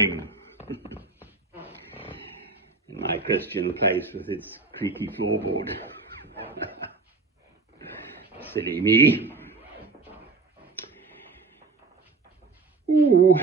morning. In my Christian place with its creaky floorboard. Silly me. Ooh.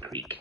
Creak.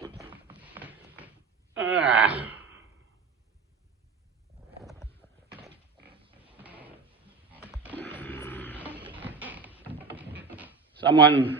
Someone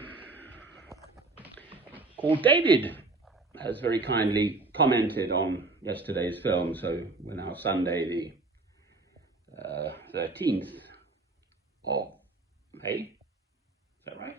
called David has very kindly commented on yesterday's film, so we're now Sunday the 13th of May, is that right?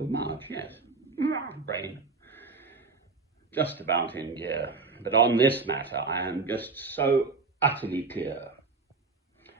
Of March, yes. Brain. Just about in gear. But on this matter I am just so utterly clear.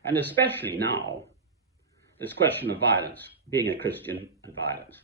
And especially now, this question of violence, being a Christian and violence,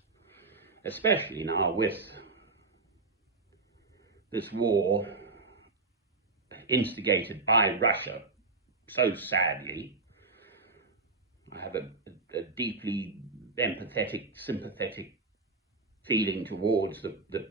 especially now with this war instigated by Russia, so sadly. I have a deeply empathetic, sympathetic feeling towards the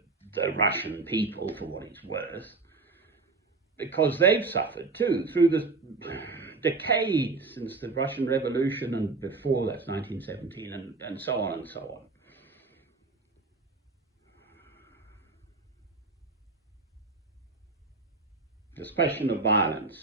Russian people, for what it's worth, because they've suffered too through the decades since the Russian Revolution, and before that's 1917, and so on and so on. This question of violence,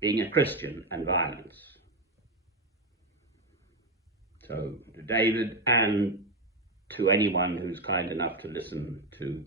being a Christian and violence. So to David and to anyone who's kind enough to listen to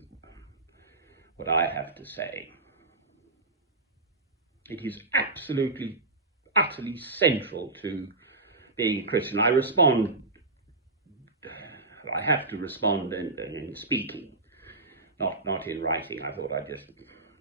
what I have to say, it is absolutely, utterly central to being a Christian. I have to respond in speaking, not in writing. I thought I'd just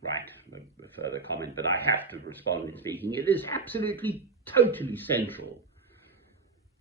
write a further comment, but I have to respond in speaking. It is absolutely, totally central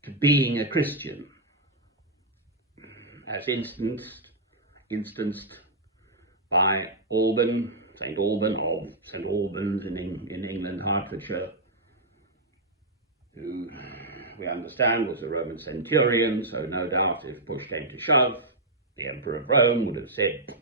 to being a Christian, as instanced by St. Alban of St. Albans in England, Hertfordshire, who we understand was a Roman centurion, so no doubt if push came to shove, the Emperor of Rome would have said,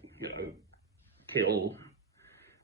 kill,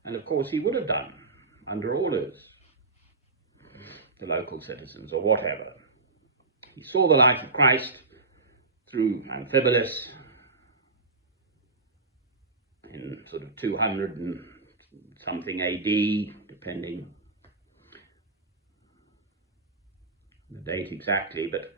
and of course he would have done, under orders, the local citizens or whatever. He saw the light of Christ through Amphibolus in sort of 200 and something AD, depending the date exactly, but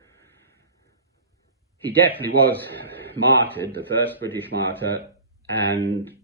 he definitely was martyred, the first British martyr, and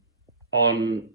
on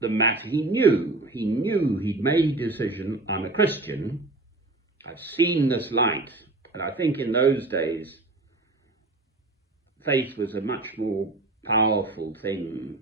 the matter he knew he'd made a decision. I'm a Christian, I've seen this light, and I think in those days faith was a much more powerful thing.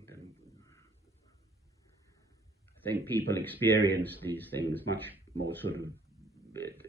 I think people experienced these things much more sort of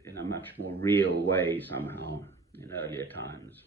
in a much more real way somehow in earlier times.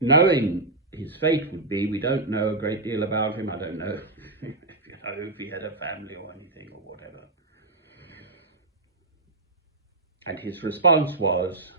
Knowing his fate would be, we don't know a great deal about him. I don't know if he had a family or anything or whatever. And his response was,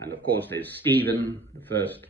and of course there's Stephen, the first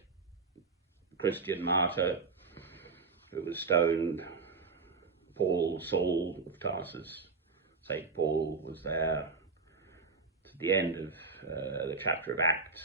Christian martyr who was stoned, Saul of Tarsus. St. Paul was there. It's at the end of the chapter of Acts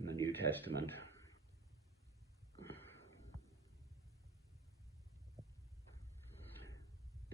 in the New Testament.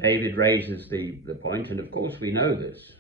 David raises the point, and of course we know this,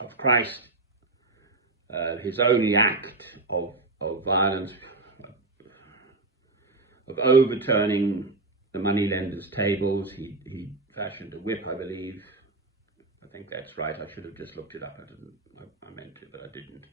of Christ, his only act of violence, of overturning the moneylenders' tables. He fashioned a whip, I believe. I think that's right. I should have just looked it up. I meant to, but I didn't.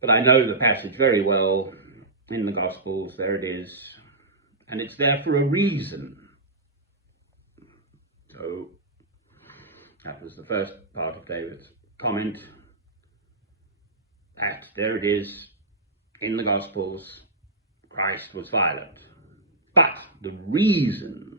But I know the passage very well in the Gospels. There it is. And it's there for a reason. So that was the first part of David's comment. That there it is in the Gospels, Christ was violent. But the reason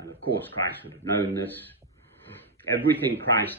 And of course Christ would have known this. Everything Christ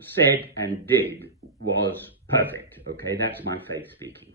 said and did was perfect. Okay, that's my faith speaking.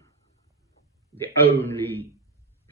The only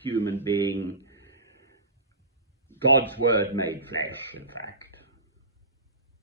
human being, God's word made flesh, in fact,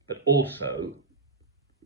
but also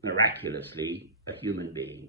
miraculously a human being.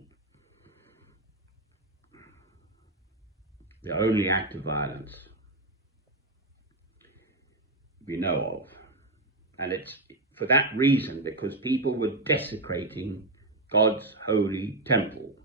The only act of violence we know of. And it's for that reason, because people were desecrating God's holy temple.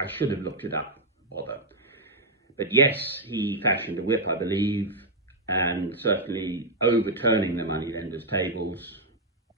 I should have looked it up, bother. But yes, he fashioned a whip, I believe, and certainly overturning the moneylenders' tables.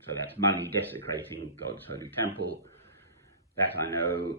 So that's money desecrating God's holy temple. That I know.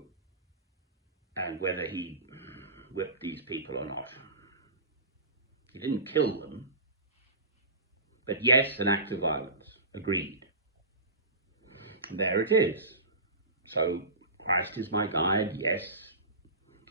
And whether he whipped these people or not. He didn't kill them. But yes, an act of violence. Agreed. And there it is. So Christ is my guide, yes.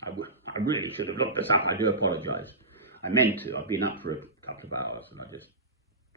I really should have looked this up. I do apologise. I meant to. I've been up for a couple of hours and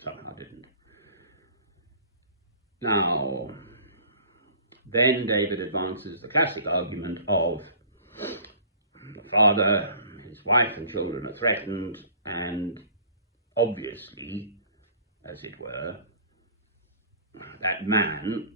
somehow didn't. Now, then David advances the classic argument of the father, his wife and children are threatened, and obviously, as it were, that man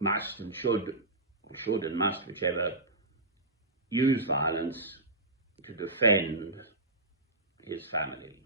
must and should and must, whichever, use violence to defend his family.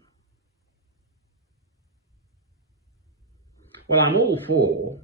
Well, I'm all for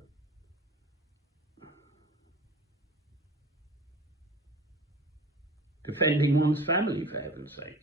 defending one's family, for heaven's sake.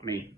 I mean,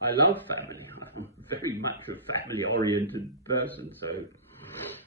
I love family. I'm very much a family-oriented person, so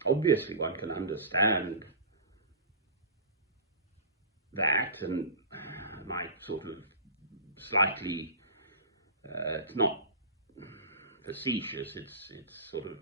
obviously one can understand that, and might sort of slightly, it's not facetious, it's sort of,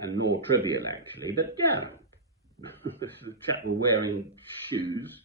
and more trivial actually, but yeah, if the chap were wearing shoes,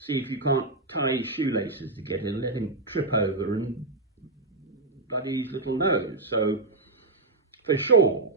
see if you can't tie his shoelaces together and let him trip over and bloody his little nose. So, for sure,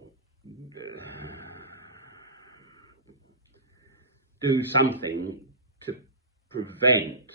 do something to prevent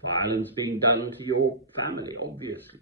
violence being done to your family, obviously.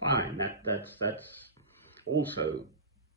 Fine, that's also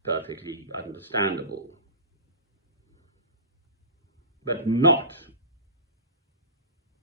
perfectly understandable. But not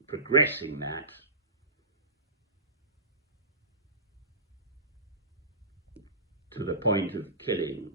progressing that to the point of killing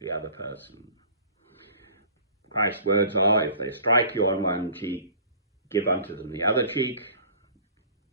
the other person. Christ's words are, if they strike you on one cheek, give unto them the other cheek.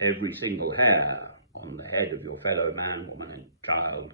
Every single hair on the head of your fellow man, woman and child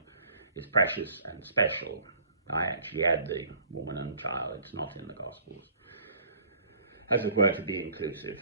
is precious and special. I actually add the woman and child, it's not in the Gospels, as it were, to be inclusive.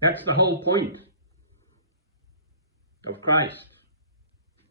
That's the whole point of Christ.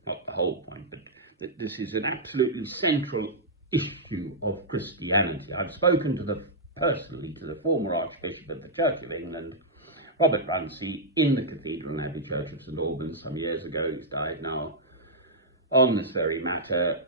Not the whole point, but that this is an absolutely central issue of Christianity. I've spoken personally to the former Archbishop of the Church of England, Robert Runcie, in the Cathedral and Abbey Church of St Albans some years ago. He's died now, on this very matter.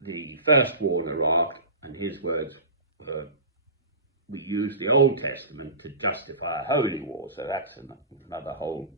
The First War in Iraq, and his words were, we use the Old Testament to justify a holy war. So that's another whole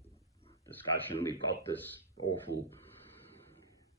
discussion. We've got this awful,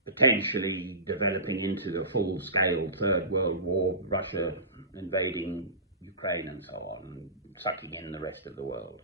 potentially developing into the full-scale Third World War, Russia invading Ukraine and so on, and sucking in the rest of the world.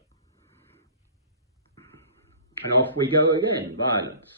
And off we go again, violence.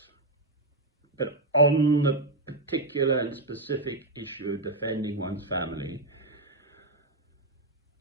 But on the particular and specific issue of defending one's family,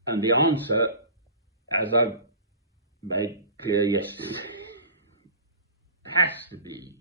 and the answer, as I've made clear yesterday, has to be,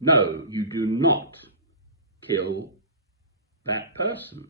no, you do not kill that person.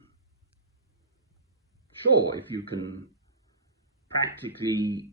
sure, if you can practically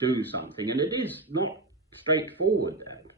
do something, and it is not straightforward, that,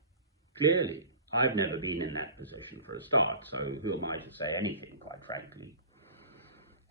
clearly. I've never been in that position for a start, so who am I to say anything, quite frankly?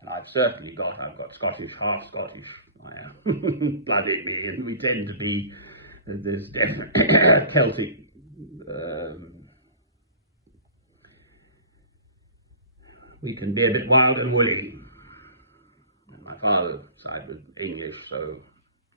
And I've got Scottish, half Scottish blood in me, and we tend to be, there's definitely Celtic, we can be a bit wild and woolly. And my father's side was English, so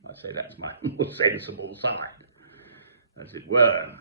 I say that's my more sensible side, as it were.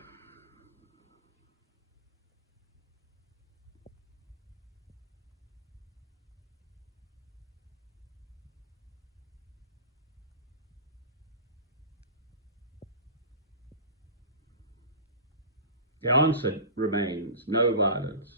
The answer remains no violence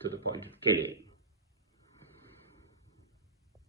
to the point of killing.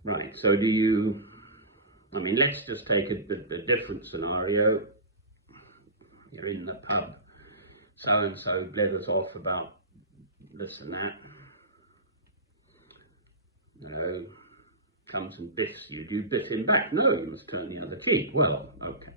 Right, so let's just take a different scenario. You're in the pub, so-and-so blethers off about this and that. No, comes and biffs you. Do you biff him back? No, you must turn the other cheek. Well, okay.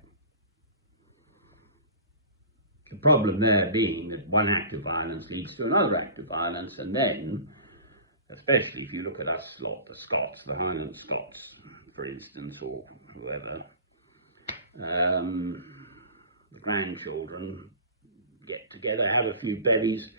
The problem there being that one act of violence leads to another act of violence, and then, especially if you look at us lot, the Scots, the Highland Scots, for instance, or whoever, the grandchildren get together, have a few bevies,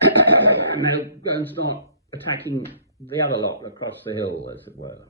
and they'll go and start attacking the other lot across the hill, as it were,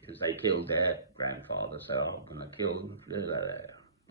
because they killed their grandfather, so I'm going to kill them.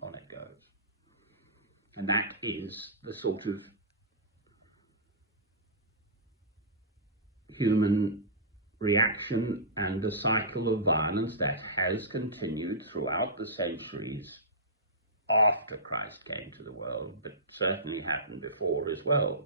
On it goes. And that is the sort of human reaction and the cycle of violence that has continued throughout the centuries after Christ came to the world, but certainly happened before as well.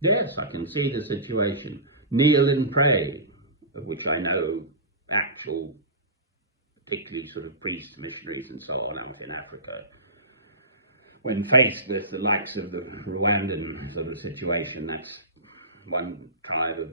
Yes, I can see the situation. Kneel and pray, of which I know actual, particularly sort of priests, missionaries and so on out in Africa, when faced with the likes of the Rwandan sort of situation, that's one tribe of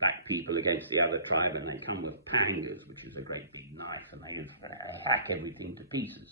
black people against the other tribe, and they come with pangas, which is a great big knife, and they hack everything to pieces.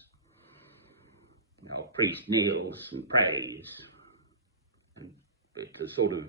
You know, priest kneels and prays, and the sort of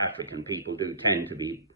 African people do tend to be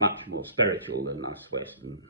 much more spiritual than us Western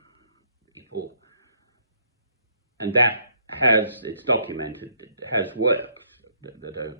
people, and that it's documented, it has worked, that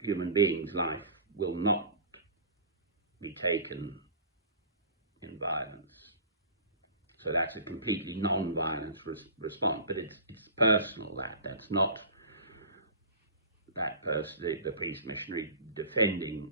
human being's life will not be taken in violence. So that's a completely non-violence response, but it's personal. That's not that person, the priest missionary, defending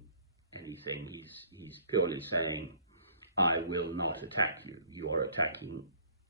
anything. He's purely saying, I will not attack you. You are attacking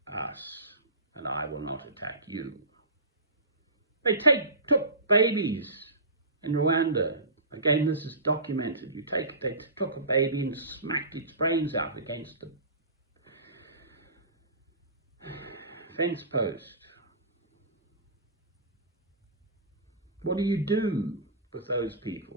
us, and I will not attack you. They took babies in Rwanda. Again, this is documented. They took a baby and smacked its brains out against the fence post. What do you do with those people?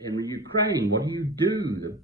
In Ukraine, what do you do? The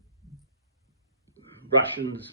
Russians,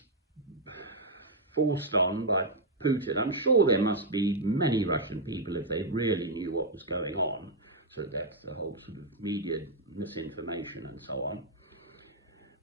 forced on by Putin. I'm sure there must be many Russian people, if they really knew what was going on, so that's the whole sort of media misinformation and so on,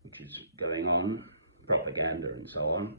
which is going on, propaganda and so on.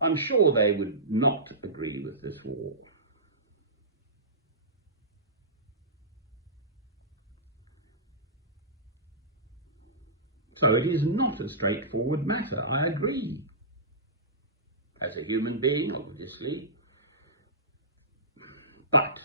I'm sure they would not agree with this war. So it is not a straightforward matter, I agree. As a human being, obviously. But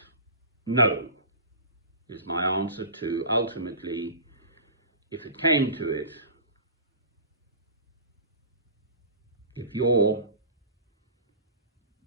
no is my answer to, ultimately, if it came to it, if you're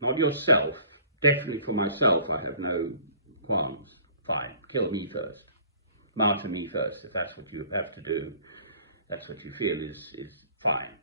not yourself, definitely for myself, I have no qualms. Fine, kill me first. martyr me first. If that's what you have to do, that's what you feel is fine.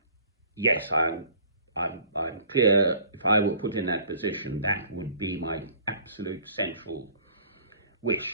Yes, I'm clear. If I were put in that position, that would be my absolute central wish,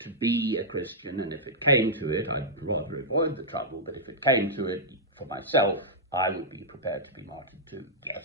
to be a Christian. And if it came to it, I'd rather avoid the trouble, but if it came to it for myself, I would be prepared to be martyred too, yes.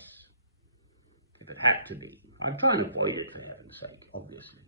If it had to be. I'm trying to avoid it, for heaven's sake, obviously.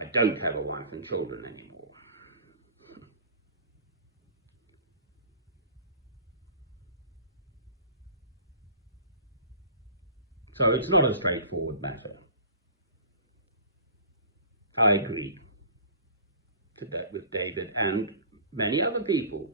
I don't have a wife and children anymore. So it's not a straightforward matter. I agree to that with David and many other people,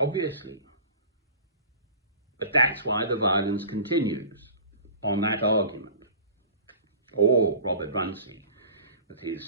obviously. But that's why the violence continues on that argument. Or Robert Runcie with his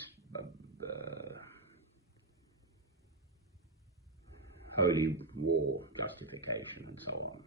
holy war justification and so on.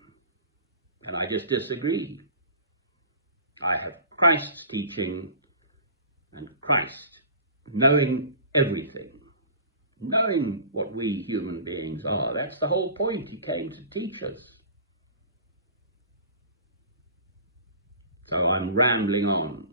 And I just disagree. I have Christ's teaching and Christ knowing everything, knowing what we human beings are. That's the whole point. He came to teach us. So I'm rambling on,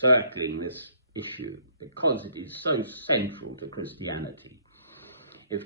circling this issue because it is so central to Christianity. If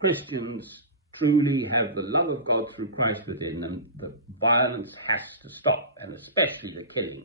Christians truly have the love of God through Christ within them, the violence has to stop, and especially the killing.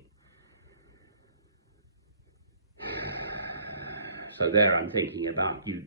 So there I'm thinking about you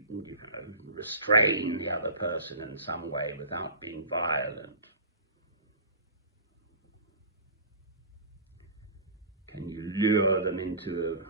restrain the other person in some way without being violent. Can you lure them into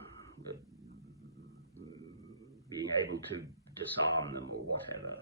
being able to disarm them or whatever?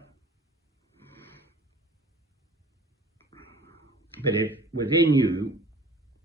But if within you,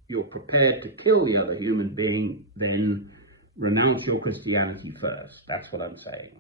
you're prepared to kill the other human being, then renounce your Christianity first. That's what I'm saying.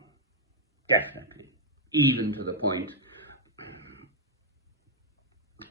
Definitely. Even to the point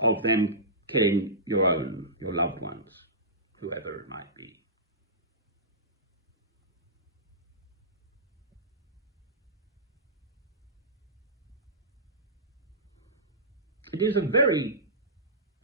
of them killing your loved ones, whoever it might be. It is a very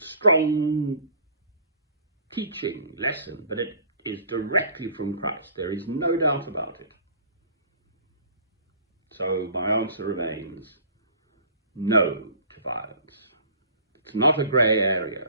strong teaching lesson, but it is directly from Christ. There is no doubt about it. So my answer remains no to violence. It's not a grey area.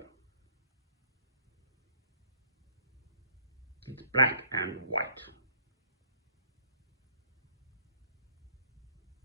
It's black and white.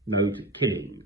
No to killing.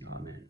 Amen.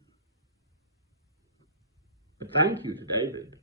But thank you to David.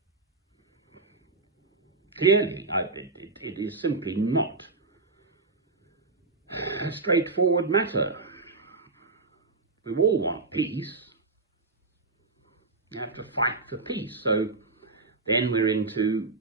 Clearly, it is simply not a straightforward matter. We all want peace. You have to fight for peace. So then we're into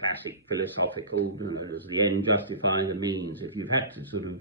classic philosophical, as the end justifying the means. If you've had to sort of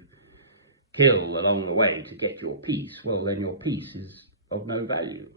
kill along the way to get your peace, well, then your peace is of no value.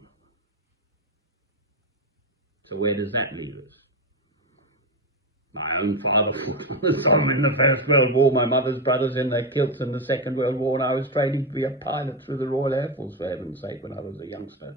So where does that leave us? My own father fought on the Somme in the First World War, my mother's brothers in their kilts in the Second World War, and I was training to be a pilot through the Royal Air Force, for heaven's sake, when I was a youngster.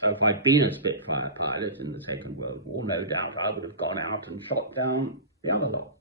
So if I'd been a Spitfire pilot in the Second World War, no doubt I would have gone out and shot down the other lot.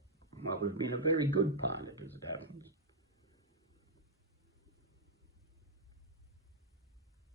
I would have been a very good pilot, as it happens.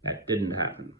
That didn't happen.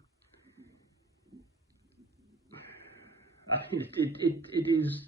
I mean, it is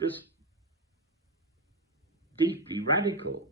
just deeply radical.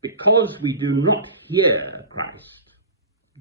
Because we do not hear Christ,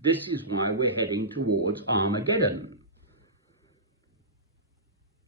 this is why we're heading towards Armageddon.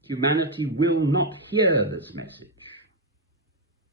Humanity will not hear this message.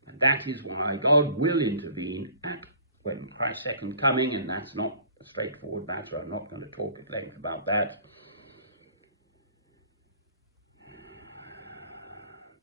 And that is why God will intervene when Christ's second coming, and that's not a straightforward matter. I'm not going to talk at length about that.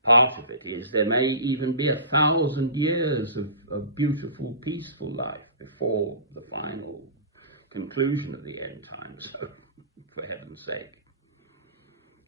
part of it is there may even be 1,000 years of beautiful, peaceful life before the final conclusion of the end times. So, for heaven's sake,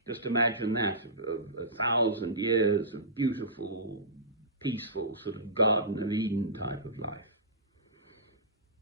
just imagine that, of 1,000 years of beautiful, peaceful, sort of Garden of Eden type of life,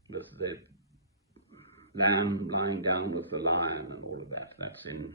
with the lamb lying down with the lion and all of that. That's in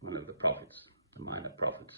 one of the prophets, the minor prophets,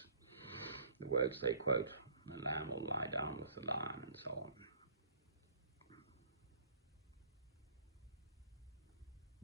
the words they quote: the lamb will lie down with the lion, and so on.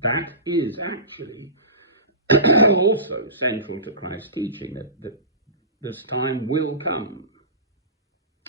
That is actually also central to Christ's teaching, that this time will come.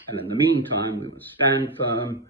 And in the meantime, we must stand firm,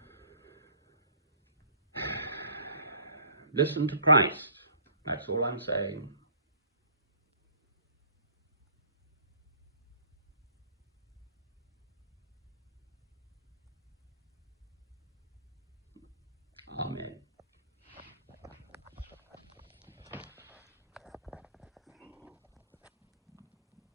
listen to Christ. That's all I'm saying.